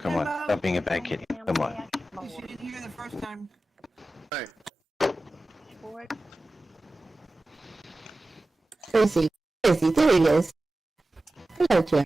come on. Stop being a bad kitty. Come on. She didn't hear the first time. Right. Crazy. Crazy. There he is. Hello, Jim.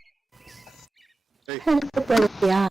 Hey. Hello, yeah.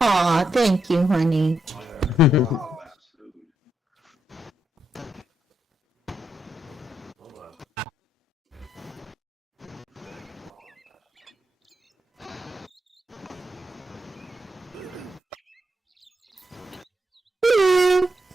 Aw, thank you, honey.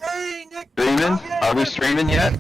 Hey, Nick. Streaming? Are we streaming yet?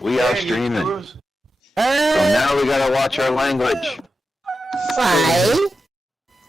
We are streaming. So now we gotta watch our language. Why?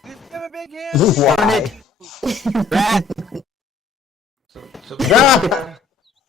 Give him a big hand. Why?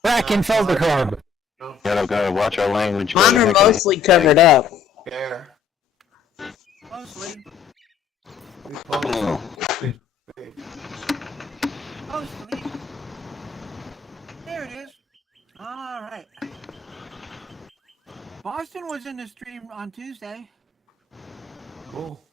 Back in Felderkorb. Gotta watch our language. Mine are mostly covered up. Mostly. Oh. Mostly. There it is. All right. Boston was in the stream on Tuesday. Cool.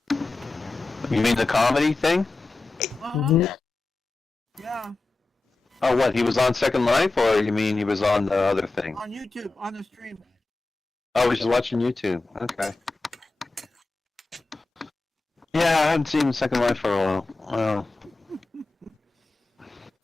You mean the comedy thing? Yeah. Oh, what? He was on Second Life, or you mean he was on the other thing? On YouTube, on the stream. Oh, he's watching YouTube. Okay. Yeah, I haven't seen Second Life for a while. Wow.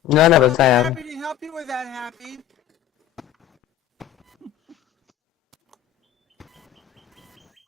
None of us have. Happy to help you with that, Happy.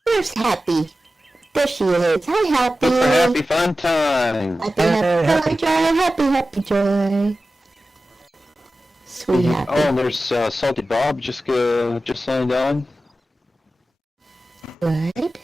Where's Happy? There she is. Hi, Happy. Look for Happy Fun Time. Happy Joy. Happy Joy. Sweet Happy. Oh, and there's Salty Bob just signed on. Good.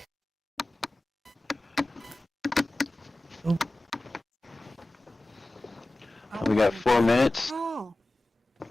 We got 4 minutes. Oh.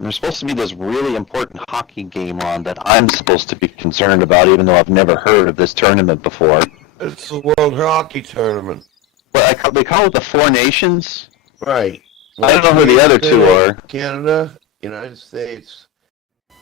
There's supposed to be this really important hockey game on that I'm supposed to be concerned about, even though I've never heard of this tournament before. It's the World Hockey Tournament. Well, they call it the Four Nations? Right. I don't know who the other two are. Canada, United States,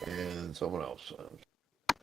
and someone else.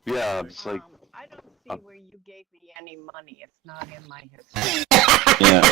Yeah, it's like... I don't see where you gave me any money. It's not in my history. Yeah.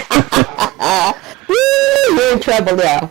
You're in trouble now.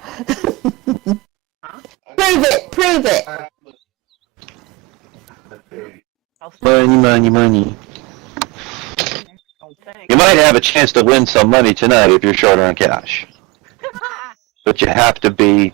Prove it. Money. You might have a chance to win some money tonight if you're short on cash. But you have to be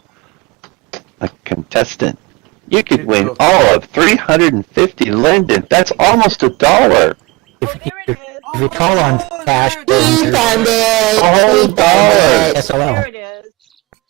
a contestant. You could win all of 350 Linden. That's almost $1. If you call on cash, He found it. Oh, $1. SOL. There it is.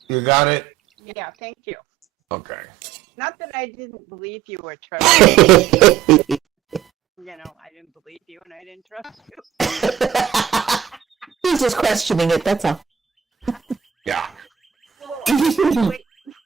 You got it? Yeah, thank you. Okay. Not that I didn't believe you were trusting. I didn't believe you and I didn't trust you. He's just questioning it, that's all. Yeah. Well,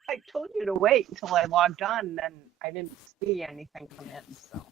I told you to wait until I logged on, and then I didn't see anything come in, so.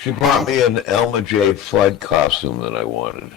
She brought me an Elma J. Flood costume that I wanted.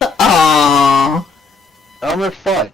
Aww. Elmer Fudd.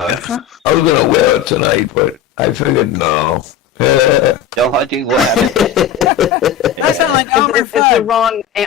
I was going to wear it tonight, but I figured no. No hunting rabbit. That sounds like Elmer It's the Fudd.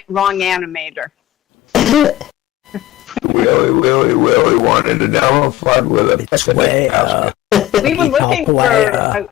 wrong animator. Really wanted an Elma Flood with a It's way up. We were looking for a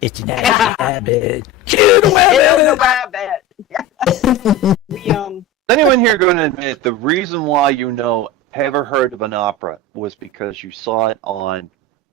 It's an rabbit. Kill the rabbit. Is anyone here going to admit the reason why ever heard of an opera was because you saw it on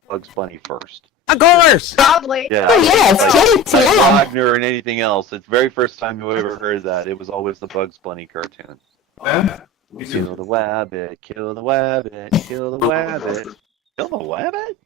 Bugs Bunny first? Of course! Godly. Yeah. Oh, yes, kids, Like yeah. Wagner and anything else. It's the very first time you ever heard that. It was always the Bugs Bunny cartoon. Kill the wabbit, kill the wabbit, kill the wabbit. Kill the wabbit?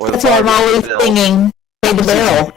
Or That's what I'm always singing. Pay the bill.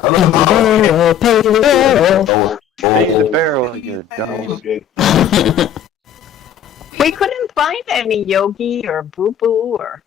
Oh, pay the bill. Pay the barrel, you dumb. We couldn't find any Yogi or Boo Boo or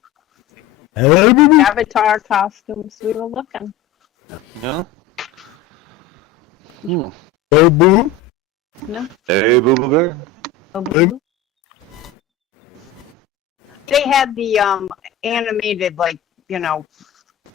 Avatar costumes. We were looking. No? Hey, boo. No. Hey, Boo Boo Bear. No Boo Boo. They had the animated,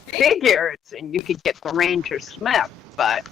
figures, and you could get the Ranger Smith, but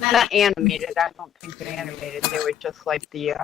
Not animated. I don't think they're animated. They were just like the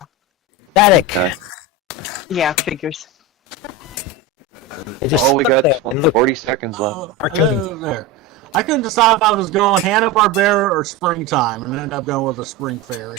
Static. Okay. figures. They just Oh, we got stuck there and look 40 seconds left. There. I couldn't decide if I was going Hanna-Barbera or Springtime, and ended up going with a Spring Fairy.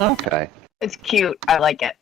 Okay. It's cute. I like it.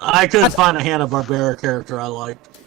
I couldn't find a Hanna-Barbera character I liked.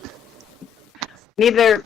Neither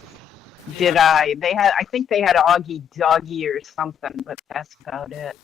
did I. I think they had Augie Doggy or something, but that's about it.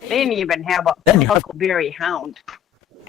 They didn't even have a Then you have- Huckleberry Hound.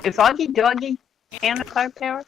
Is Augie Doggy Hanna-Barbera?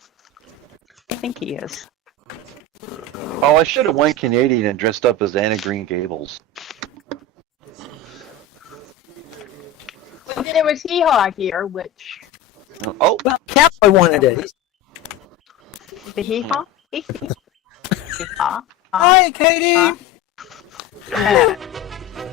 I think he is. Oh, I should have went Canadian and dressed up as Anna Green Gables. But there was Hee-Haw here, which... Oh, Well, Cowboy wanted it. The Hee-Haw? Hee-Haw? Hi, Katie.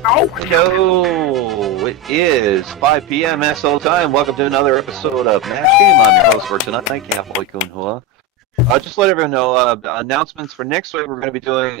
hello! It is 5 p.m. SO time. Welcome to another episode of Match Game. I'm your host for tonight, Cowboy Kunhua. Just let everyone know, announcements for next week. We're going to be doing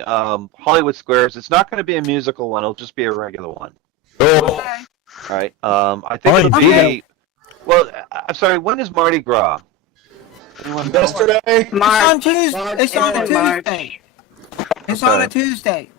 Hollywood Squares. It's not going to be a musical one. It'll just be a regular one. Oh, Okay. All right. I think it'll Okay. be... Well, I'm sorry, when is Mardi Gras? Anyone know? Yesterday, It's on Tuesday. It's on a March. Tuesday. It's on a Okay. Tuesday.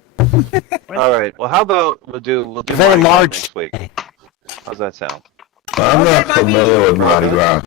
All right. Well, how about we'll do Very Mardi Gras large. next week. How's that sound? I'm not Okay, Bobby. familiar with Mardi Gras.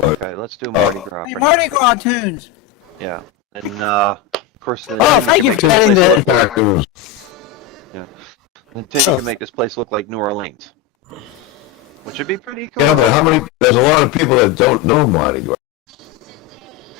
Okay, let's do Mardi Gras. Hey, for Mardi next week. Gras tunes. Yeah, and of course, the Oh, thank you for getting the. Cartoons. Nintendo can make this place look like New Orleans, which would be pretty cool. Yeah, but there's a lot of people that don't know Mardi Gras.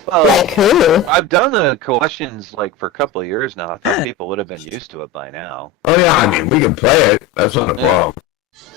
Well, Like who? I've done the collections like for a couple of years now. I thought people would have been used to it by now. Oh yeah, I mean, we can play it. That's not a problem.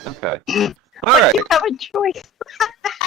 Okay. All right. You have a choice.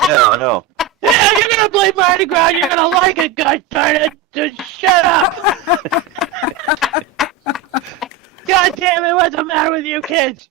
Yeah, I know. Yeah, you're gonna play Mardi Gras. You're gonna like it, gosh darn it! Just shut up! God damn it! What's the matter with you kids?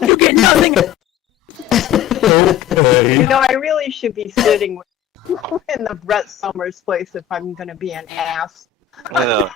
You get nothing. You know, I really should be sitting in the Brett Summers place if I'm going to be an ass. I know.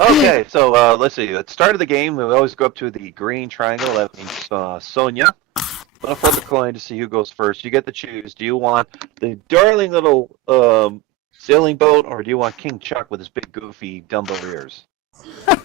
Okay, so let's see. At the start of the game, we always go up to the green triangle. That means Sonia. I'll flip a coin to see who goes first. You get to choose. Do you want the darling little sailing boat, or do you want King Chuck with his big goofy Dumbo ears?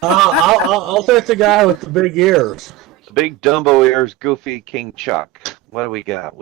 I'll take the guy with the big ears. The big Dumbo ears, goofy King Chuck. What do we got?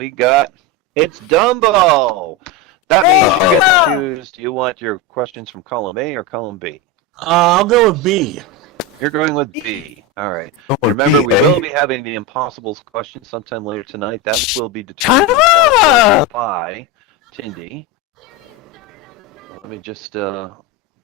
It's Dumbo! That means you get to choose. Do you want your questions from column A or column B? I'll go with B. You're going with B. All right. Oh, with Remember, B, we eh? will be having the Impossibles question sometime later tonight. That will be determined Ah! by Tindy. Let me just Are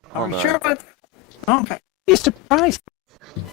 hold we on. sure about? Okay. Be surprised.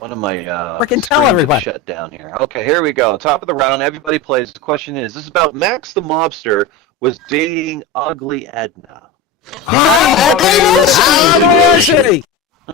One of my Frickin' tell screens everybody. shut down here. Okay, here we go. Top of the round. Everybody plays. The question is: this is about Max the mobster was dating Ugly Edna.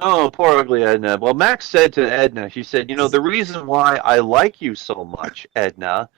Oh, poor Ugly Edna. Well, Max said to Edna, she said, you know, the reason why I like you so much, Edna,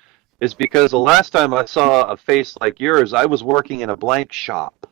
is because the last time I saw a face like yours, I was working in a blank shop.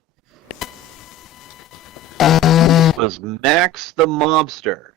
It was Max the mobster.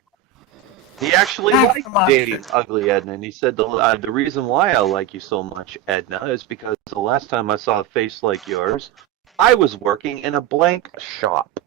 He actually Max liked the Mobster. dating Ugly Edna, and he said the reason why I like you so much, Edna, is because the last time I saw a face like yours, I was working in a blank shop.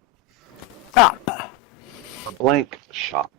Stop. A blank shop.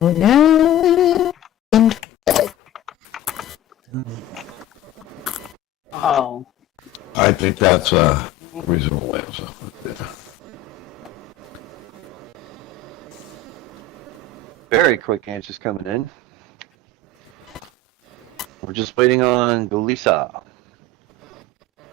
No. Oh. I think that's a reasonable answer. Very quick answers coming in. We're just waiting on Lisa.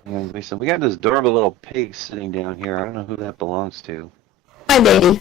Lisa, we got this adorable little pig sitting down here. I don't know who that belongs to. My baby.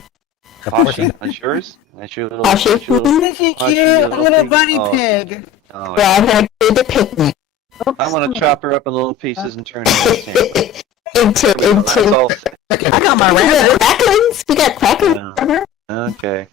Hoshi, that's yours? That's your little. Hoshi. That's your little, Isn't she Hush, you cute? A little pig. bunny Oh. pig. oh, Brought her to the picnic. I want to chop her up in little pieces and turn her into a sandwich. into That's all set. I got my We got rabbit. cracklings. We got cracklings Yeah. from her. Okay.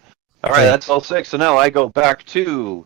All right, that's all six. So now I go back to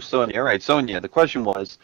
Sonia. All right, Sonia. The question was,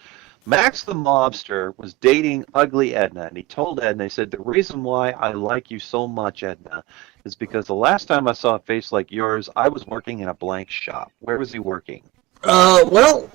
Max the mobster was dating Ugly Edna, and he told Edna, he said, the reason why I like you so much, Edna, is because the last time I saw a face like yours, I was working in a blank shop. Where was he working? Well,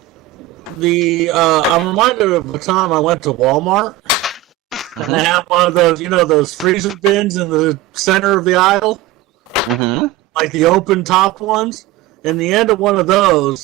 I'm reminded of the time I went to Walmart, and they have one of those, those freezer bins in the center of the aisle, like the open top ones. In the end of one of those,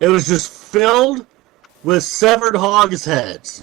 it was just filled with severed hogs' heads.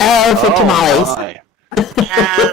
Oh, for tamales. My.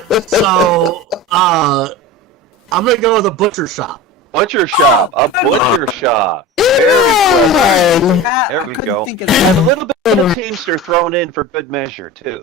And so, I'm gonna go with a butcher shop. Butcher shop. A butcher shop. Good. There we couldn't go. think of And a that. little bit of Teamster thrown in for good measure, too.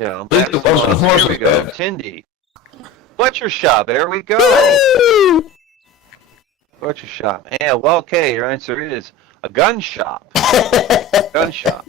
Yeah, At least it wasn't a horse here we go. bed. Tindy. Butcher shop. There we go. Woo! Butcher shop. Yeah, well, okay, your answer is a gun shop. Gun shop.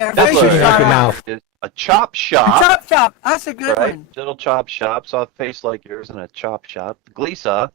Yeah, That's face what is it shot is. out. It's a chop shop. Chop chop. That's a good Right? one. Little chop shop. Saw a face like yours in a chop shop. Glisa.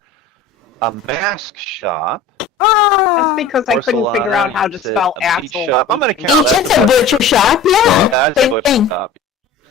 A mask shop. That's Ah. because I couldn't Porcelana, figure out how to you said spell a meat asshole. shop. I'm going to count that. It's a butcher shop, yeah. That's a Same butcher thing. shop.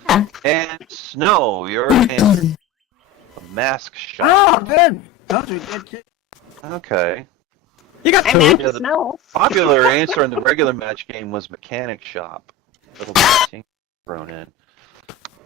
Yeah. And Snow, your answer. A mask shop. Oh, good. Those are good too. Okay. You got I two. meant Yeah, to the- smell. Popular answer in the regular match game was mechanic shop. Little bit thrown in.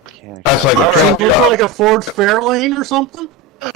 Mechanic That's shop. like a All So right. it looks like a Ford Fairlane or something? Oh,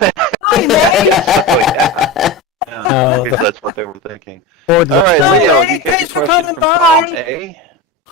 yeah. Oh. I guess that's what they were thinking. Ford All right, No, Leo, Eddie, you get your thanks for question coming from by. column A.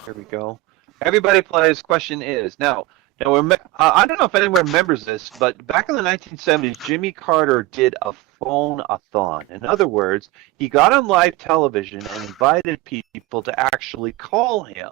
Here we go. Everybody plays. Question is now. I don't know if anyone remembers this, but back in the 1970s, Jimmy Carter did a phone-a-thon. In other words, he got on live television and invited people to actually call him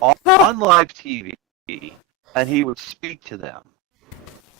on live TV, and he would speak to them.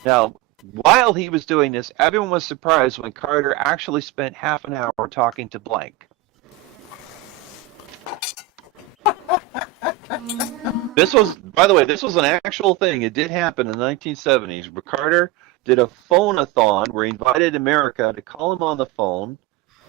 Now, while he was doing this, everyone was surprised when Carter actually spent half an hour talking to blank. This was, by the way, this was an actual thing. It did happen in the 1970s. Carter did a phone-a-thon where he invited America to call him on the phone,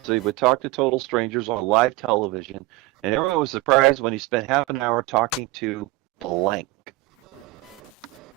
so he would talk to total strangers on live television, and everyone was surprised when he spent half an hour talking to blank.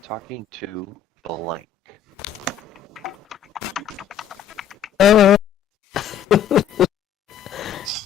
Talking to blank.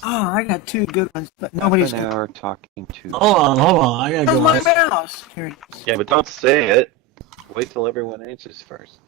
Oh, I got two good ones, but nobody's Half an good. hour talking to. Hold on. I gotta That's go. my on. mouse. Here it is. Yeah, but don't say it. Wait till everyone answers first.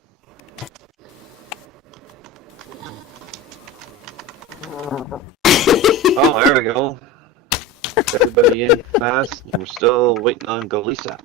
Oh, there we go. Everybody in fast. And we're still waiting on Golisa.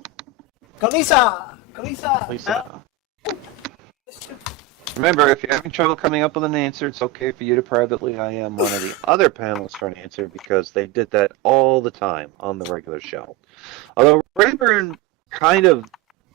Kalisa! Kalisa! Lisa. Remember, if you're having trouble coming up with an answer, it's okay for you to privately IM one of the other panelists for an answer because they did that all the time on the regular show. Although Rayburn kind of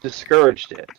discouraged it.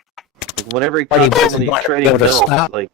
Like whenever he But he caught wasn't somebody going to trading be able to bills, stop. like,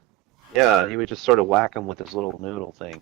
yeah, he would just sort of whack him with his little noodle thing.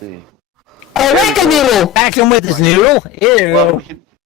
See. A whack-a-doodle. Back him with his noodle? Ew. Well,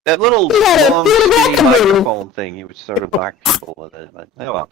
that little You got a long little skinny whack-a-mole. microphone thing, he would sort of whack people with it. But, oh well.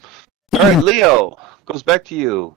All right, Leo, goes back to you.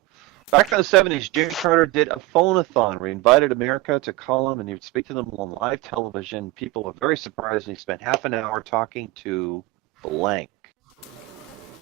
Back in the 70s, Jimmy Carter did a phone-a-thon where he invited America to call him and he would speak to them on live television. People were very surprised and he spent half an hour talking to blank.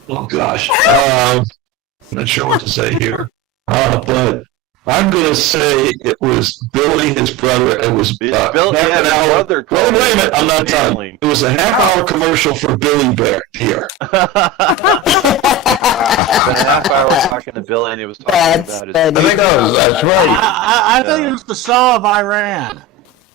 Oh gosh. Not sure what to say here. But I'm gonna say it was Billy, his brother. It was Bill, half yeah, an his hour. brother Wait called a minute, I'm not done. Billy. It was a half-hour commercial for Billy Bear here. Spent a half hour talking to Billy and he was talking That's about his... funny. I think that's right. I think it was the Shah of Iran.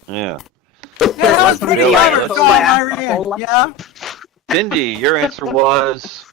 Yeah. Yeah, that was pretty Billy, clever. let's- So Iran. Yeah. Cindy, your answer was...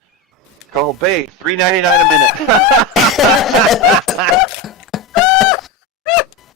Call bait, $3.99 a minute.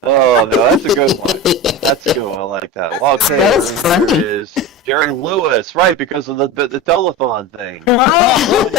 Oh, no, that's a good one. That's a good one. I like that. Well, okay, That your was answer funny. is Jerry Lewis, right? Because of the telethon thing. Oh,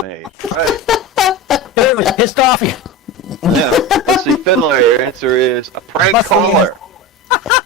Right. Right. He was pissed off. Yeah. Let's see, Fiddler. Your answer is a prank Must be- caller.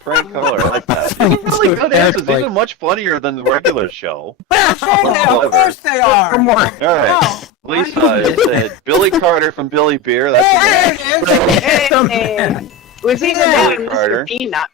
Prank caller. I like that. These are really good answers. These are much funnier than the regular show. of course they are. For more. All right. Oh, Lisa said Billy Carter from Billy Beer. there That's it is. Hey, was either that or Carter. Mr. Peanut.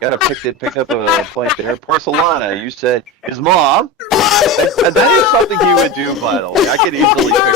Gotta pick up a point there. Porcelana, you said his mom. And that is something he would do, by the way. I could easily picture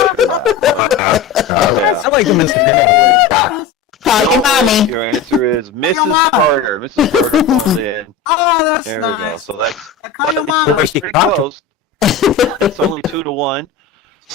that. Yeah. I like the Mr. Penny. Call your mommy. Your answer is Mrs. Carter. Mrs. Carter called in. Oh, that's There we go. nice. So that's Call your mama. Where's she pretty from? close. It's only 2-1.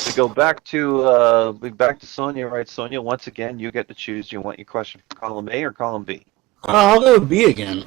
We go back to Sonia, right? Sonia, once again, you get to choose. Do you want your question for column A or column B? I'll go with B again.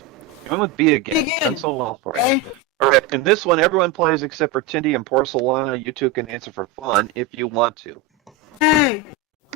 You went with B again. B again. Done so well for Okay. you. All right. In this one, everyone plays except for Tindy and Porcelana. You two can answer for fun if you want to. Hey.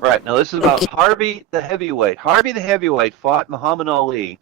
All right. Now this is about Harvey the heavyweight. Harvey the heavyweight fought Muhammad Ali,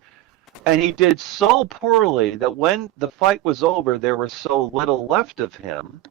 and he did so poorly that when the fight was over, there was so little left of him.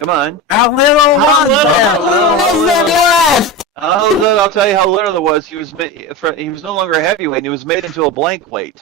Come on. How little How was little? that? I'll tell you how little there was. He was no longer a heavyweight. He was made into a blank weight.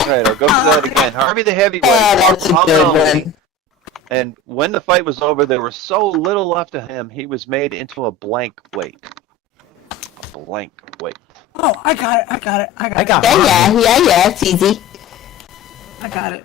All right, I'll go through that again. Harvey the heavyweight. That's a good one. And when the fight was over, there was so little left of him. He was made into a blank weight. A blank weight. Oh, I got it. I got Yeah, it's easy. I got it.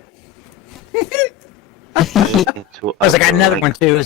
I was like, I got another one too.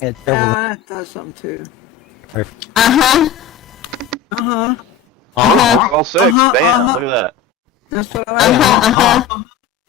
It's over. I thought something too. Uh-huh. All six. Uh-huh, Bam. uh-huh. Look at that. That's what I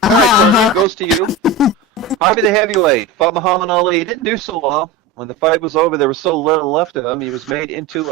All right, Sonia, goes to you. Harvey the heavyweight fought Muhammad Ali. He didn't do so well. When the fight was over, there was so little left of him. He was made into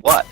what?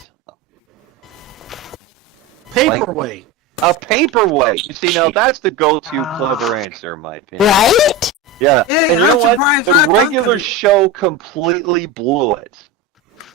Paperweight. A paperweight. You see, now that's the go-to clever answer, in my opinion. Right? Yeah. Hey, And you know I'm what? surprised The I regular couldn't- show completely blew it.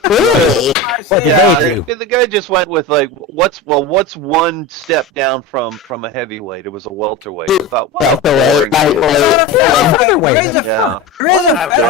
Really? What did Yeah, they do? the guy just went with like, what's one step down from a heavyweight? It was a welterweight. I thought, well, Welterweight, lightweight. Featherweight. There is a Yeah. featherweight. That's a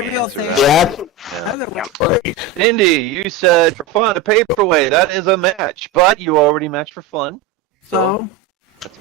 Right real answer, thing. right? Yep. Yeah. Featherweight. Indy, you said for fun a paperweight. That is a match, but you already matched for fun. So,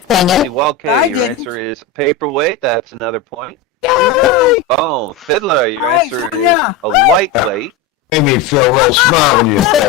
Dang it. Well, I okay, your didn't. answer is paperweight. That's another point. Yay! Oh, Fiddler, your Right, answer is yeah. a lightweight. Made me feel real smart when you said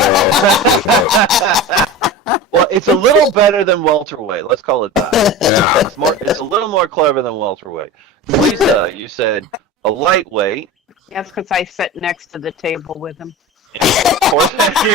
Well, it's a little better than welterweight. Let's call it that. Yeah. It's a little more clever than welterweight. Lisa, you said a lightweight. That's because I sit next to the table with him. Of course, you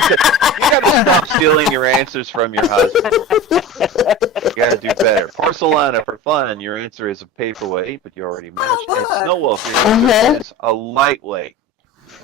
gotta stop stealing your answers from your husband. You gotta do better. Porcelana, for fun, your answer is a paperweight, but you already matched. And look. Snow Wolf, your answer is a lightweight.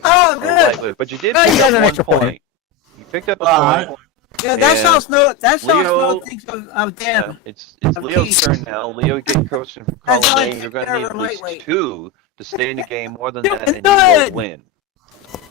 oh, A good. lightweight, but you did Oh, you pick got up an 1 extra point. point. You picked up a Alright. point. Yeah, that's And how Snow. That's how Leo- Snow thinks of Yeah, them. it's Of Leo's Keith. turn now. Leo, get your question from That's column all I A. take You're going to care need of at a least lightweight. 2 to stay in the game. More than You're that, and you good. will win.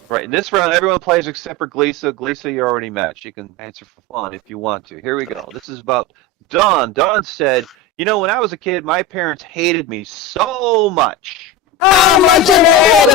Right, in this round, everyone plays except for Gleesa. Gleesa, you're already matched. You can answer for fun if you want to. Here we go. This is about Dawn. Dawn said, you know, when I was a kid, my parents hated me so much. How much of it?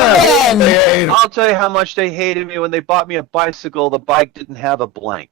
Hey, I'll tell you how much they hated me when they bought me a bicycle. The bike didn't have a blank.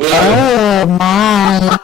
Oh my.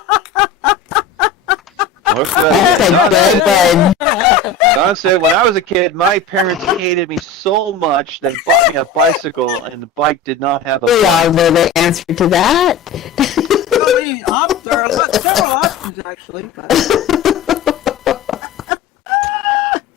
What's That's a that? good one. Don said, when I was a kid, my parents hated me so much they bought me a bicycle and the bike did not have a We blank. all know the answer to that. I mean, there are several options actually. But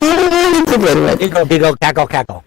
It's a good one. Giggle, cackle, cackle.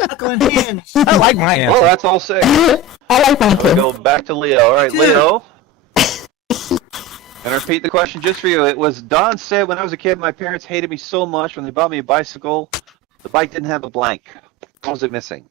Knuckling hands. I like my Well, answer. that's all 6. I like mine We too. go back to Leo. All right, Two. Leo. And repeat the question just for you. It was Don said, when I was a kid, my parents hated me so much when they bought me a bicycle. The bike didn't have a blank. What was it missing?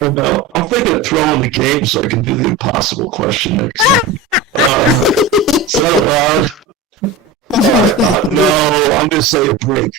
no, I'm thinking of throwing the game so I can do the impossible question next time. No, I'm going to say a break.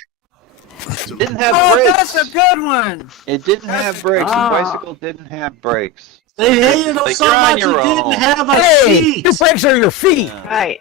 It didn't have Oh, brakes. that's a good one. It didn't have brakes. Ah. The bicycle didn't have brakes. They hated him Like, so you're on much he your didn't own. have a Hey, seat. your brakes are your feet. Right.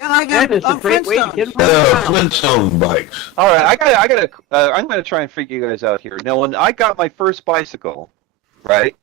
And I got That is a great way to get Flintstones. Flintstone bikes. All right, I'm gonna try and figure you guys out here. Now, when I got my first bicycle, right,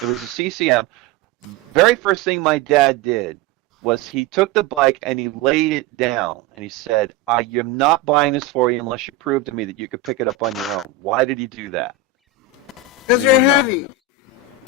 it was a CCM. Very first thing my dad did was he took the bike and he laid it down and he said, "I'm not buying this for you unless you prove to me that you could pick it up on your own." Why did he do that? Because you're heavy.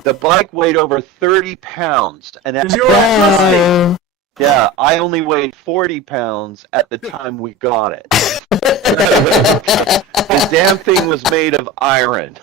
The bike weighed over 30 pounds. And Because you were a pussy. Whoa. yeah, I only weighed 40 pounds at the time we got it. The damn thing was made of iron.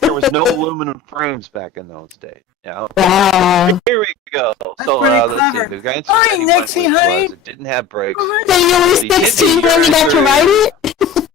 There was no aluminum frames back in those days. Yeah. Wow. Here we go. That's So pretty let's see. clever. The answer Hi, to any Nixie, question honey. was it didn't have brakes. So you were See, Tindy, 16 your when you got to answer ride is- it?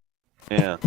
Yeah.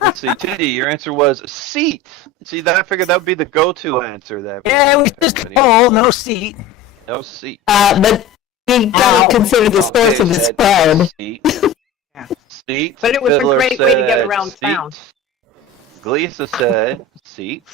Let's see, Tindy, your answer was seat. See, that I figured that would be the go-to answer. That Yeah, it was just pole, no seat. no seat. But you gotta consider the source of the said spread. Seat. Yeah. Seat. But it was a Fiddler great way to get said around seat. town. Glisa said seat.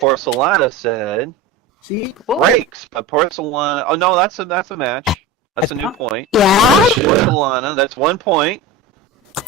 Porcelana said See? brakes. But Porcelana. Oh no, that's a match. That's a new point. Yeah? Porcelana. That's 1 point.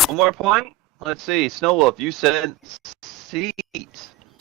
One more point. Let's see. Snowwolf, you said seat.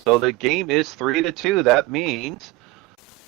So the game is 3-2. That means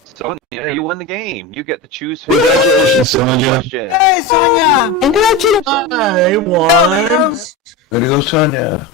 Sonia, you won the game. You get to choose who Congratulations, Sonia. question. Hey, Sonia! Congratulations. I won. Way to go, Sonia.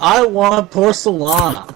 I want porcelana.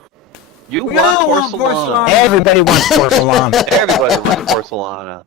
You We want all want Porcelana. Porcelana. Everybody wants porcelain. Everybody wants Porcelana.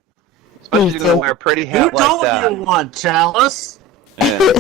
Especially if you're going to wear a pretty Who hat like don't that. you want, Chalice? Yeah.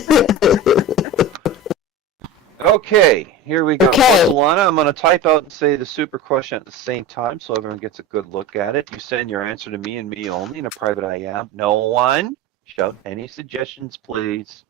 Okay, here we go. Okay. Porcelana, I'm going to type out and say the super question at the same time so everyone gets a good look at it. You send your answer to me and me only in a private IM. No one shout any suggestions, please.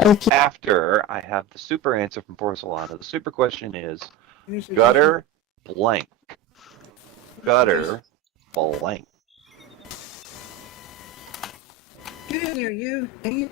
Okay. After I have the super answer from Porcelana, the super question is gutter blank. Gutter blank. Get in there, you. idiot.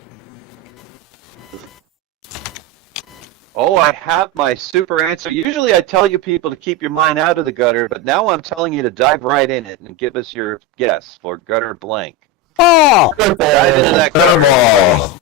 Oh, I have my super answer. Usually I tell you people to keep your mind out of the gutter, but now I'm telling you to dive right in it and give us your guess for gutter blank. Oh. Dive into that gutter.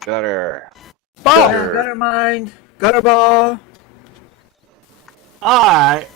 Gutter. Gutter mind. Gutter ball. Alright.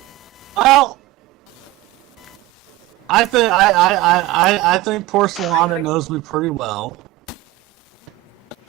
Well, I think Porcelana knows me pretty well.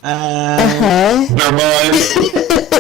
And Okay. Never mind.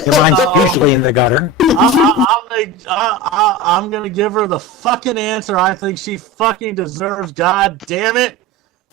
Your mind's usually in the gutter. I'm gonna give her the fucking answer I think she fucking deserves, god damn it.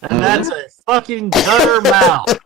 And that's a fucking gutter mouth.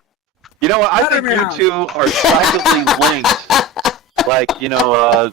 You know what? I think you two are psychically linked. Like, you know,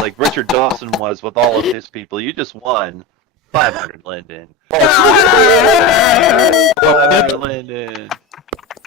like Richard Dawson was with all of his people. You just won 500 Linden. 500 Linden.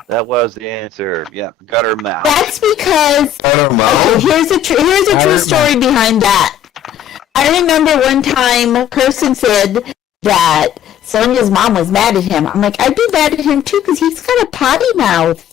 That was the answer. Yeah, gutter mouth. That's because Gutter okay, mouth. here's a true story behind that. I remember one time Kirsten said that Sonia's mom was mad at him. I'm like, I'd be mad at him too because he's got a potty mouth.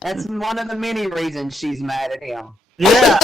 That's one of the many reasons she's mad at him. Yeah.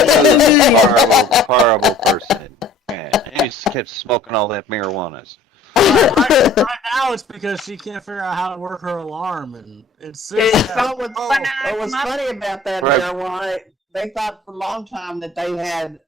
Horrible person. Man, he just kept smoking all that marijuana. Right now it's because she can't figure out how to work her alarm and insists So what's Come up. funny about that Right. marijuana, they thought for a long time that they had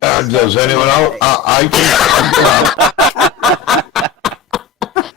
Does anyone else?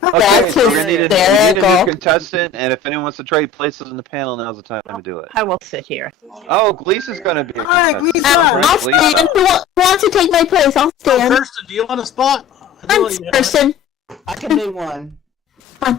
Okay, That's so we're gonna need a new hysterical. contestant, and if anyone wants to trade places in the panel, now's the time to do it. I will sit here. Oh, Gleeson's gonna be a Hi, contestant. Gleeson. I'll stand. Who wants to take my place? I'll Oh, stand. Kirsten, do you want a spot? I'm Kirsten. I can do one. All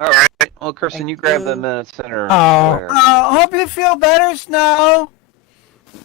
right. Well, Kirsten, you grab the center. Oh. square. Hope you feel better, Snow.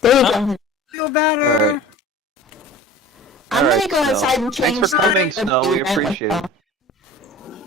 There you go. Feel better. All right. I'm All gonna right, go Snow. outside and change. Thanks for coming, the- Snow. We appreciate it.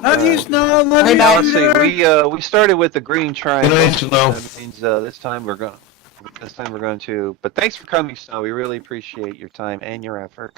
Love you, Snow. Love you, Now, let's Peter. see. We started with the green triangle. Good night, Snow. That means this time we're going to. But thanks for coming, Snow. We really appreciate your time and your effort.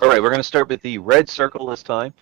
All right, we're going to start with the red circle this time.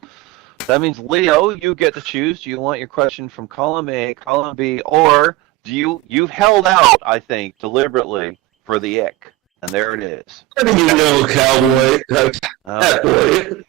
That means Leo, you get to choose. Do you want your question from column A, column B, or you've held out, I think, deliberately for the ick, and there it is. You know, cowboy. Okay.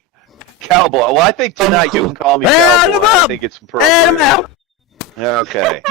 Cowboy. Well, I think tonight you can call me Add 'em cowboy. I up. think it's Add 'em appropriate. out. Okay.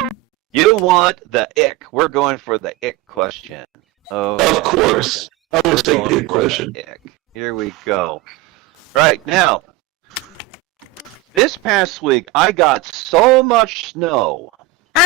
You want the ick. We're going for the ick question. Okay. Of course. I We're was taking going the for question. the ick. Here we go. Right, now, this past week, I got so much snow.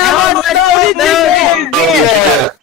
How much snow did you get?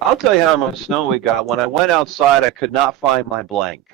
I'll tell you how much snow we got. When I went outside, I could not find my blank.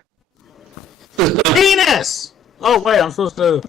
Penis! Oh, wait, I'm supposed to...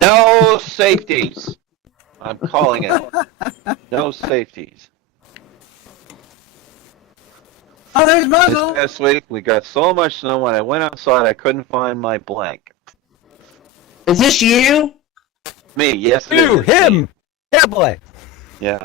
No safeties. I'm calling it. No safeties. Oh, there's This Muzzle. past week, we got so much snow. When I went outside, I couldn't find my blank. Is this you? Me, yes, it You, is. him! Yeah, boy! Yeah.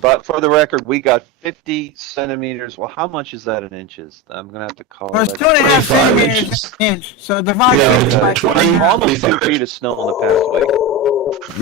But for the record, we got 50 centimeters. Well, how much is that in inches? I'm going to have to call Well, it's it. 2.5 25 centimeters inches. an inch. So divide Yeah, it it's by 20. Almost 2 25. feet of snow in the past week.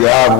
Yeah,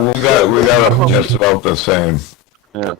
we got just about the same. Yeah.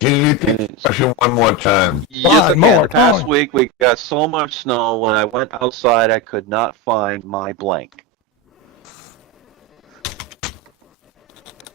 Can you repeat the question one more time? Yes, again, more, the past more. week we got so much snow. When I went outside, I could not find my blank.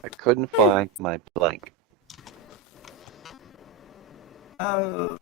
I couldn't find my blank. Oh,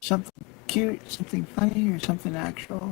something cute, something funny, or something actual.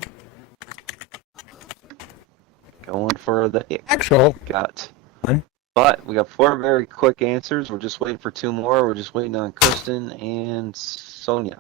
Going for the Actual. gut. Fun. But we got 4 very quick answers. We're just waiting for 2 more. We're just waiting on Kristen and Sonia.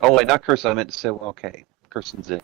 Oh wait, not Kirsten. I meant to say, well, okay, Kirsten's in.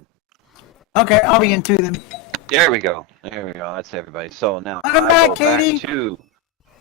Okay, I'll be into them. There we go. There we go. That's everybody. So now Welcome I back, go Katie. back to.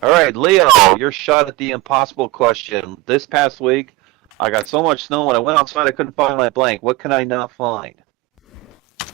All right, Leo, your shot at the impossible question. This past week, I got so much snow when I went outside I couldn't find my blank. What can I not find?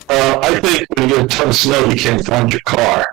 I think when you get a ton of snow, you can't find your car.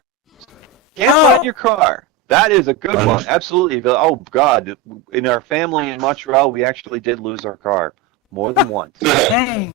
Can't Oh. find your car. That is a good one. Absolutely. Oh God, in our family in Montreal, we actually did lose our car more than once. Dang.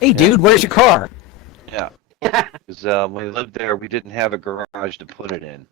Hey, dude, where's your car? Yeah. Because when we lived there, we didn't have a garage to put it in.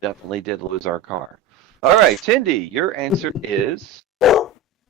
Definitely did lose our car. All right, Tindy, your answer is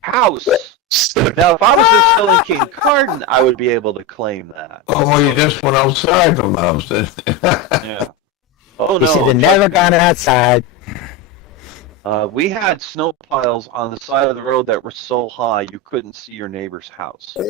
house. Now, if I was just still in Kincardine, I would be able to claim that. Oh, well, you just went outside from the house. Yeah. Oh He should no. have never gone outside. We had snow piles on the side of the road that were so high you couldn't see your neighbor's house. That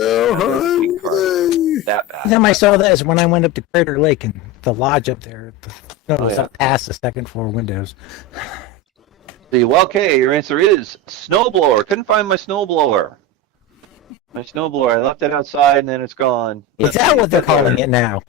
The bad. time I saw that is when I went up to Crater Lake and the lodge up there. The snow was yeah. up past the second floor windows. See, well, okay, your answer is snowblower. Couldn't find my snowblower. My snowblower, I left it outside and then it's gone. Is that what they're calling it now?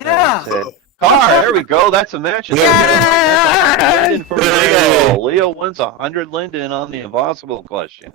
Yeah. That's it. Car, there we go. That's a match. Linden for Leo. Leo wins 100 Linden on the impossible question.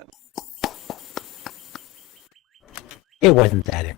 It wasn't that.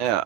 Yeah.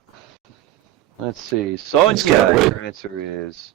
Let's see. Sonia, your answer is.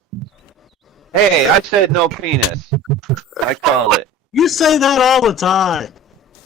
Hey, I said no penis. I call it. You say that all the time.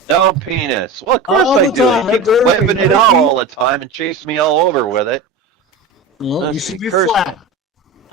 No penis. Well, of course All I the do. time, You keep dirty, whipping it dirty. out all the time and chase me all over with it. Well, Let's you see, should be Kirsten. flat.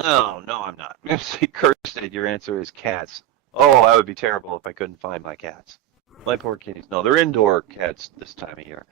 Oh, no, I'm not. Let's see, Kirsten, your answer is cats. Oh, that would be terrible if I couldn't find my cats. My poor kitties. No, they're indoor cats this time of year.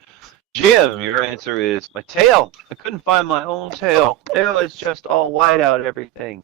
Jim, your answer is my tail. I couldn't find my own tail. Tail is just all white out everything.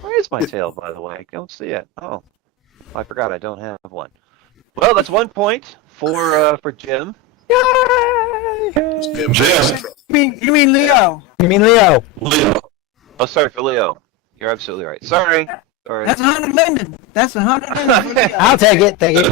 Where is my tail, by the way? I don't see it. Oh, I forgot I don't have one. Well, that's 1 point for Jim. Jim. You mean Leo? You mean Leo? Leo. Oh, sorry for Leo. You're absolutely right. Sorry. Sorry. That's 100 Linden. That's 100 Linden for Leo. I'll take it. Take it.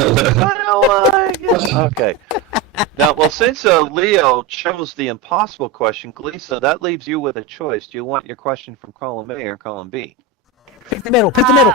Okay. Now, well, since Leo chose the impossible question, Gleesa, that leaves you with a choice. Do you want your question from column A or column B? Pick the middle. Pick the middle.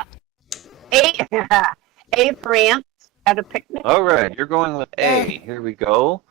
A France at a picnic. All right, you're going with A. Here we go.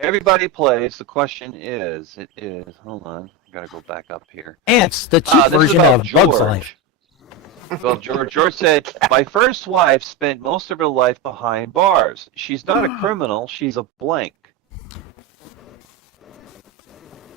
Everybody plays. The question is, hold on, I gotta go back up here. Ants, the cheap This is version about of Bug's Life. Well, George said, my first wife spent most of her life behind bars. She's not a criminal, she's a blank.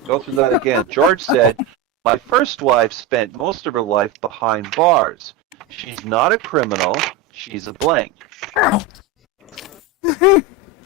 Go through that again. George said, my first wife spent most of her life behind bars. She's not a criminal, she's a blank. I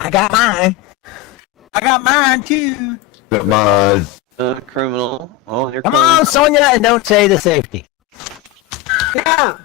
got mine. I got mine too. Come on. Not a criminal. Oh, here Come comes. on, Sonia, and don't say the safety. Yeah.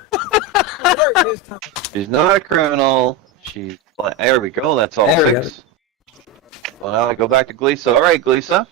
She's not a criminal. She's blank. There we go. That's all There we six. Well, now I go back to Gleesa. All right, Gleesa.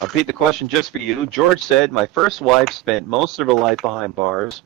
I'll repeat the question just for you. George said, my first wife spent most of her life behind bars.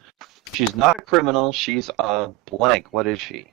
She's not a criminal. She's a blank. What is she?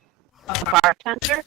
A bartender?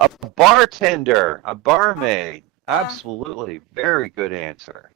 A bartender. A barmaid. Absolutely. Very good answer.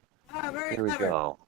Here we go.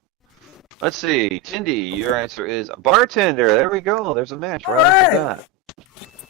Let's see. Tindy, your answer is a bartender. There we go. There's a match right after that.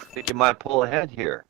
I think you might pull ahead here.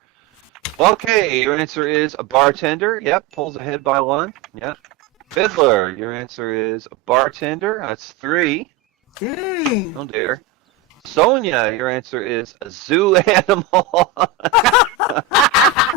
Okay, your answer is a bartender. Yep, pulls ahead by 1. Yep. Fiddler, your answer is a bartender. That's 3. Dang. Oh dear. Sonia, your answer is a zoo animal.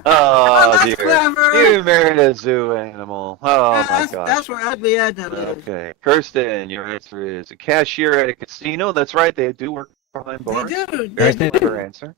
Oh dear. Clever. You married a zoo animal. Oh my gosh. That's where Ugly Edna lives. Okay. Kirsten, your answer is a cashier at a casino. That's right, they do work behind bars. They do. Very clever answer.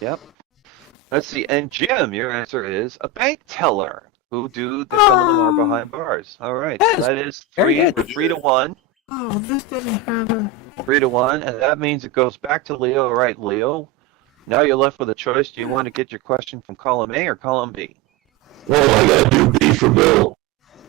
Yep. Let's see. And Jim, your answer is a bank teller. Who do some of them are behind bars? All right. So that is 3. We're 3 to 1. Oh, this didn't have a... 3 to 1, and that means it goes back to Leo. All right, Leo. Now you're left with a choice. Do you want to get your question from column A or column B? Well, I gotta do B for Bill.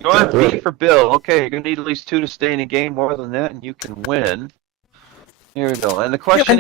You want B for Bill. Okay, you're going to need at least 2 to stay in the game. More than that, and you can win. Here we go. And the question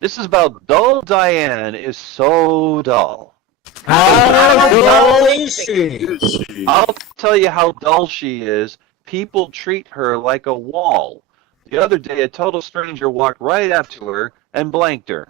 this is about dull Diane is so dull. How dull is she? I'll tell you how dull she is. People treat her like a wall. The other day, a total stranger walked right up to her and blanked her.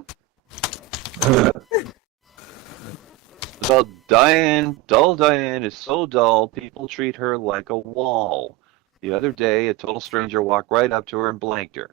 So dull Diane is so dull, people treat her like a wall. The other day, a total stranger walked right up to her and blanked her.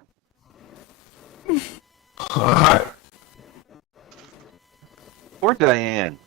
Poor Diane.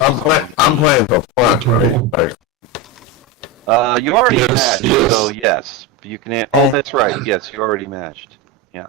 I'm playing for fun, right? You already Yes, matched, yes. so yes. You can. Oh, that's right. Yes, you already matched. Yeah.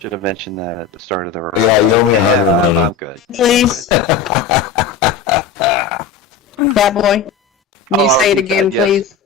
Should have mentioned that at the start of the round. Yeah, you owe me $100 million. I'm good. Please. That boy. Can you say it again, yes. please?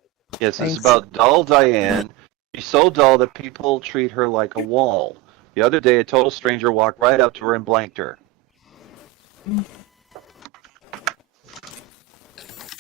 Yes, Thanks. it's about dull Diane. She's so dull that people treat her like a wall. The other day, a total stranger walked right up to her and blanked her.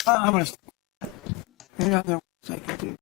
I'm going to... Another second.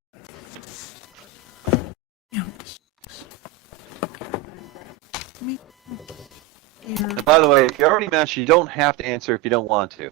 And by the way, if you already matched, you don't have to answer if you don't want to.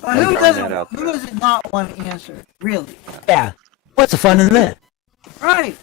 Who that out does not want to answer? Really? Yeah. What's the fun in that? Right.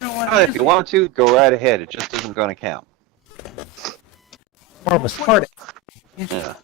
If you want to, go right ahead. It just isn't going to count. More of a sport. Yeah.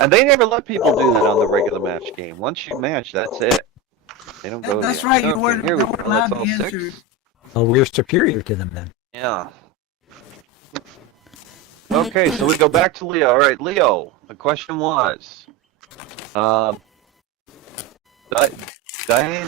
And they never let people do that on the regular match game. Once you match, that's it. They don't go That's there. right. You Okay, weren't here we go. allowed That's to all answer. 6. Oh, we're superior to them then. Yeah. Okay, so we go back to Leo. All right, Leo. The question was, Diane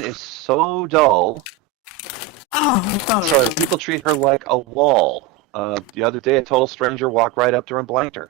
is so dull. So people treat her like a wall. The other day, a total stranger walked right up to her and blanked her.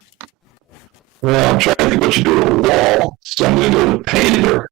Well, I'm trying to think what you do to a wall. So I'm going to go with painted her.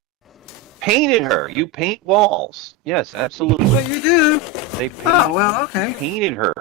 Painted her. You paint walls. Yes, absolutely. What you do? They paint, Oh, well, okay. painted her.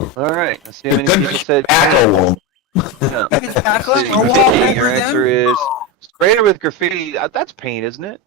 All right. Let's see how many people said Spackle yeah. It's backlit See, or Vicky, wallpaper your then? answer is sprayed her with graffiti. That's paint, isn't it?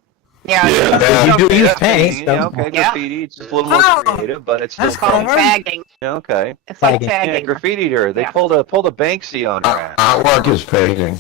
Yeah. Yeah, You do Okay, use that's paint. painting. Yeah, okay, Yeah. graffiti. It's just a little more Oh, creative, but it's still that's It's called clever. tagging. Yeah, okay. It's like Tagging. Yeah, tagging. graffitied her. They Yeah. pulled a Banksy on her ass. Artwork is painting.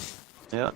Yeah.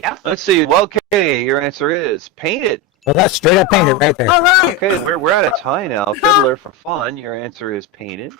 Yeah. Let's see. Well, okay, your answer is painted. Well, that's straight up painted right there. All right. Okay, we're out of time now. Fiddler for fun. Your answer is painted.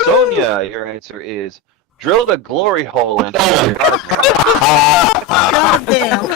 Sonia, your answer is drilled a glory hole into her. God damn.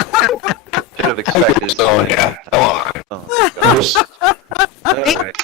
Should have expected Sonia, come on. Oh, my gosh. All right.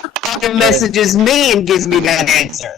He messages me and gives me that answer.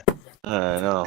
I know.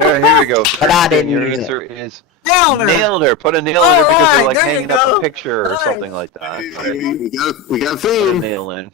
Here we go. But I didn't Your use it. answer is Nailed her. nailed her. Put a nail in her All because they're right, like there you hanging up go. a picture or Nice. something like that. We got a Put a theme. nail in.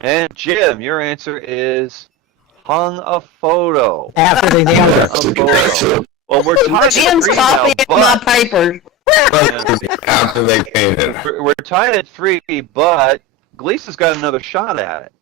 And Jim, your answer is hung a photo. After they nailed her. A photo. Well, we're tied at Jim's 3 now, copying my but paper. After they painted. we're tied at 3, but Gleason's got another shot at it.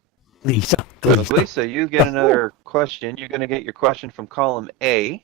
Lisa. Lisa, you get another question. You're going to get your question from column A.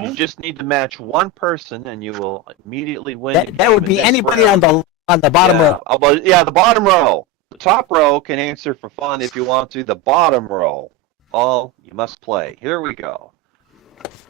You just need to match one person, and you will immediately win. That would be anybody on the bottom row. Yeah, the bottom row. The top row can answer for fun if you want to. The bottom row, you must play. Here we go.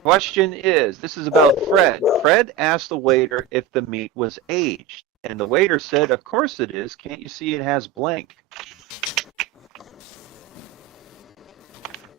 Question is, this is about Fred. Fred asked the waiter if the meat was aged, and the waiter said, "Of course it is. Can't you see it has blank?"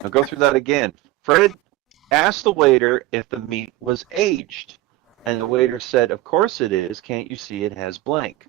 I'll go through that again. Fred asked the waiter if the meat was aged, and the waiter said, "Of course it is. Can't you see it has blank?"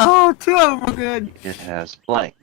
Oh, two of them are good. It has blank.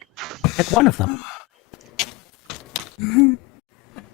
That's one of them.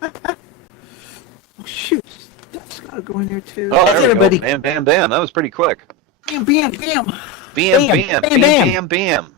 Oh, shoot. That's got to go in there, too. Oh, there everybody. we go. Bam, bam, bam. That was pretty quick. Bam, bam, bam. Bam, Bam, bam, bam, bam, bam. bam, bam.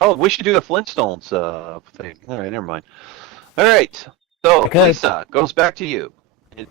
Oh, we should do the Flintstones thing. All right, never mind. All right. So, Okay. Lisa, goes back to you.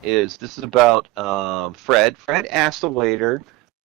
This is about Fred. Fred asked the waiter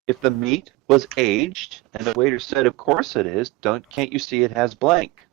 if the meat was aged, and the waiter said, "Of course it is. Can't you see it has blank?"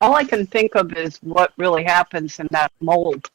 All I can think of is what really happens in that mold.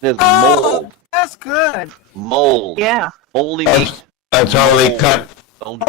There's Oh, mold. that's good. Mold. Yeah. Moldy meat. That's how they cut. Holy.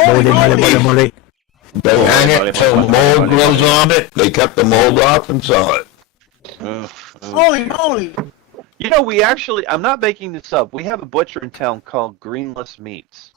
They hang it so mold grows on it. They cut the mold off and sell it. Holy moly. You know, I'm not making this up. We have a butcher in town called Greenless Meats,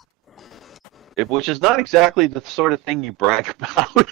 which is not exactly the sort of thing you brag about.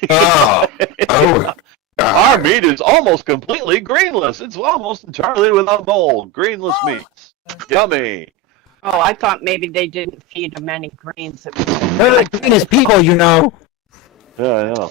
Oh. Our meat is almost completely greenless. It's almost entirely without mold. Greenless meats. Yummy. Oh, I thought maybe they didn't feed them any greens. They're the greenest people, you know. Yeah, I know.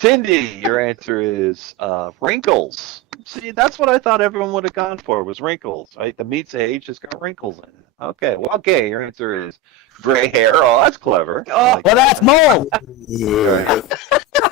Cindy, your answer is wrinkles. See, that's what I thought everyone would have gone for, was wrinkles. Right? The meat's aged, it's got wrinkles in it. Okay, well, okay, your answer is gray hair. Oh, that's clever. Oh, Well, that's mold. Yeah.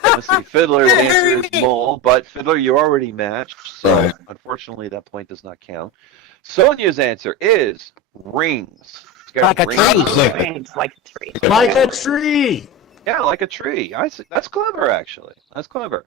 Let's see, Fiddler's answer is mole, but Fiddler, you already matched, so Right. unfortunately that point does not count. Sonia's answer is rings. It's got Like a rings. tree. greens like a tree. Like a tree. Yeah, like a tree. I see. That's clever, actually. That's clever.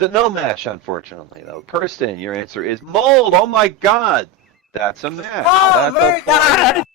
No match, unfortunately, though. Kirsten, your answer is mold. Oh my God, that's a match. Oh, That's very a point.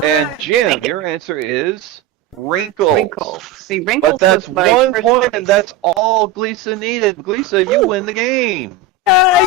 good. And Jim, your answer is wrinkles. Wrinkles. See, wrinkles But that's was my 1 first point, choice. and that's all Gleason needed. Gleason, you win the game. Hey,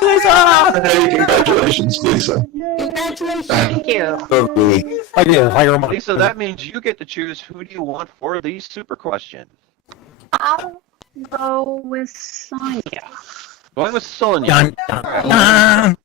congratulations, Lisa. Congratulations. Thank you. Okay. I do. I remember. Lisa, that means you get to choose who do you want for the super question. I'll go with Sonia. Going with Sonia. Dun, dun, dun.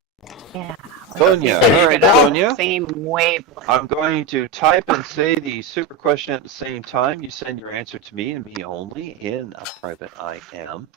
Yeah. Sonia. All right, We're all Sonia. Same wavelength. I'm going to type and say the super question at the same time. You send your answer to me and me only in a private IM.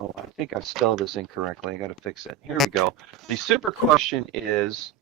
Oh, I think I've spelled this incorrectly. I got to fix it. Here we go. The super question is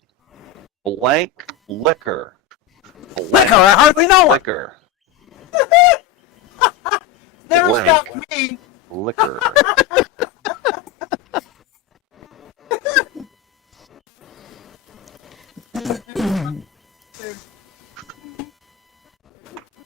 blank liquor. Liquor, I hardly know it. Liquor. Never Blank stopped me. liquor.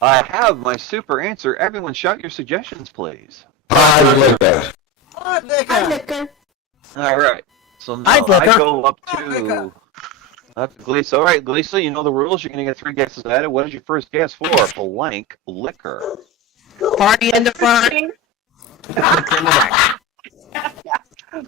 I have my super answer. Everyone shout your suggestions, please. Hard liquor. Hard liquor. Hi, Liquor. All right. So now Hi, I Booker. go up Booker. to Gleesa. All right, Gleesa, you know the rules. You're going to get 3 guesses at it. What is your first guess for blank liquor? Party in the front.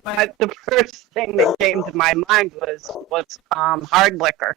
But the first thing that came to my mind was hard liquor.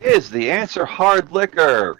Is the answer hard liquor?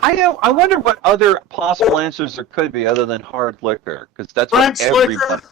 I wonder what other possible answers there could be other than hard liquor, because that's French what everybody. liquor?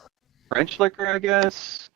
French liquor, I guess.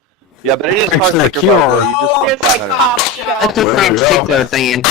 Yeah, but it is French hard liquor. liqueur. Barbara. You just It's like top That's shelf. a Well, French yeah. liquor thing.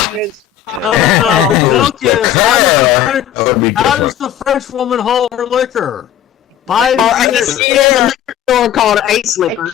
How does the French woman hold her liquor? By I just see it in a liquor store called Ace Liquor.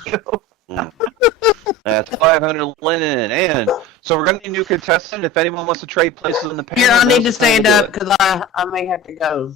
That's 500 linen, and so we're going to need a new contestant. If anyone wants to trade places in the panel, Here, I need to now's the time stand do up it. because I may have to go.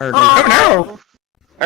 Oh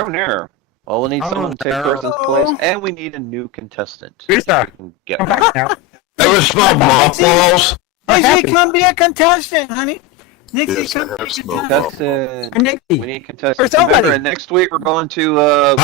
no! Well, we'll need someone to take no. person's place, and we need a new contestant. Lisa, We can get come back now. Ever smell mothballs? Hey, come be a contestant, honey. Nixie, Yes, I come have get smoke. your Contestant. Or Nixie. We need contestants. Or somebody. Remember, and next week we're going to I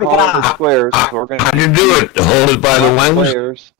go. all the squares. So we're going How do you do it? Hold it by the wings? squares.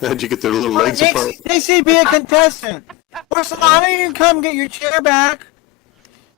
How'd you get their little Come on, legs apart? Nixie, be a contestant. Porcelana, you can come get your chair back.